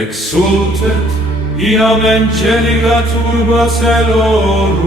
Exultet, iam enceligatur bacelorum,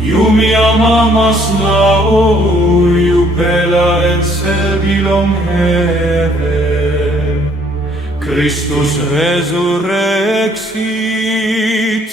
iumiam amas lao, iupela et servilum Heaven. Christus resurrexit,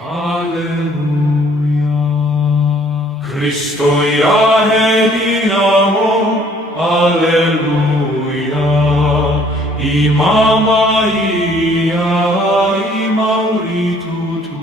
Alleluia. Christo iahe dinamo, Alleluia. Imama ia imauritutu.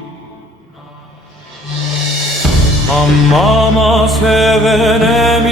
Amama sevenem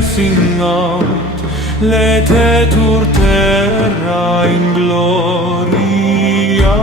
singat, letetur terra in gloria.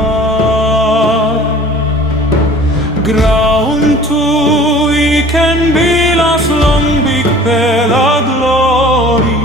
Graun tui can bilas longic pela glori,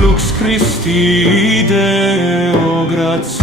lux Christi Deo gratia.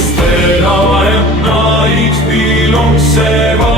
Stella aetna it pilum seva,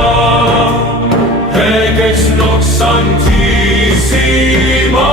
ex nox sanctissima.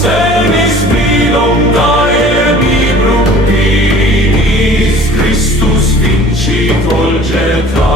Senis pilum dae librum finis, Christus vincit volgeta.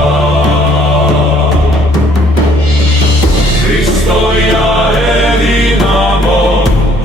Christo iae dinamo,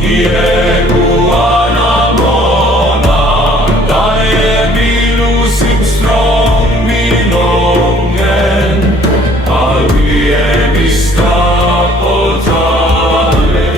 ego anamona, dae bilus in strombi longen, alviem istapotale.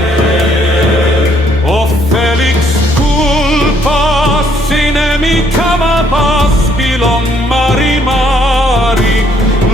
O felix culpas inemica mapas bilong mari mari,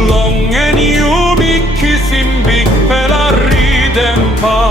longen iumicis imbic pela ridempa,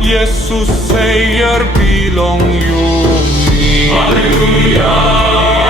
Jesus seier bilong iumi. Alleluia,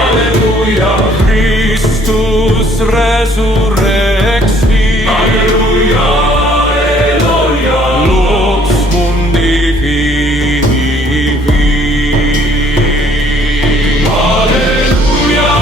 Alleluia. Christus resurrexit. Alleluia, Alleluia. Lux mundi vivi. Alleluia,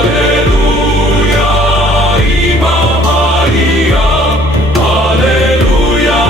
Alleluia. Imama ia. Alleluia,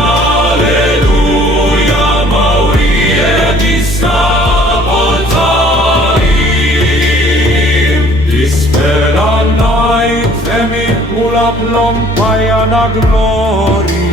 Alleluia. Maurie distapotalim. Dispera night emit ulap lompaiana glori,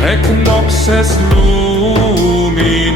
hec nox est luminosa.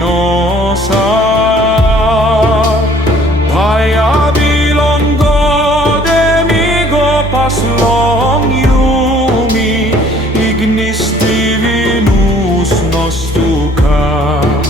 Paia bilong godemigo pas long iumi, ignis divinus nostucas.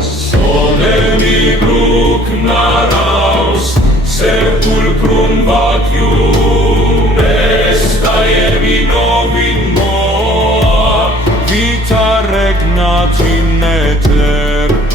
Sonemi bruc naraus, sepulcrum vacuum est, aemi novin moa, vita regnat in aeternum.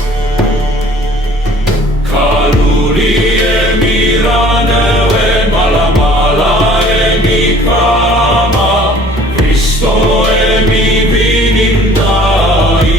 Calurie miraneu en mala mala emi cama, Christo emi vinindai,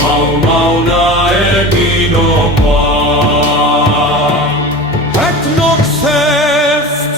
mau mauna epino qua. Et nox est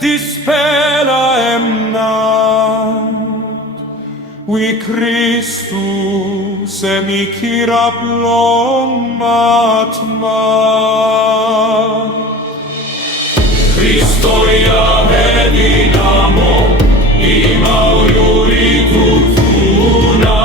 dispera emnat, vi Christus emicira plomatma. Christo iahe dinamo, imauritur tuna,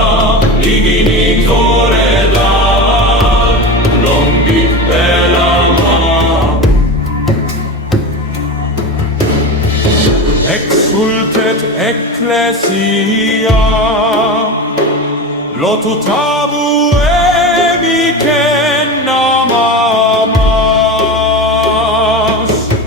iginitore dat, longic bella ma. Exultet ecclesia, lotot abu emicen amamas.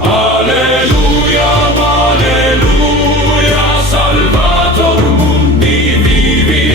Alleluia, Alleluia, Salvator mundi vivi,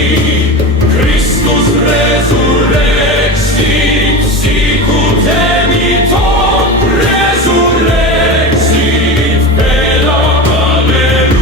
Christus resurrexit, sicut emitor resurrexit, bella Alleluia.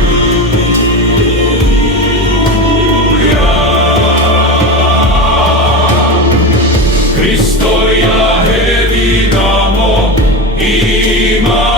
Prima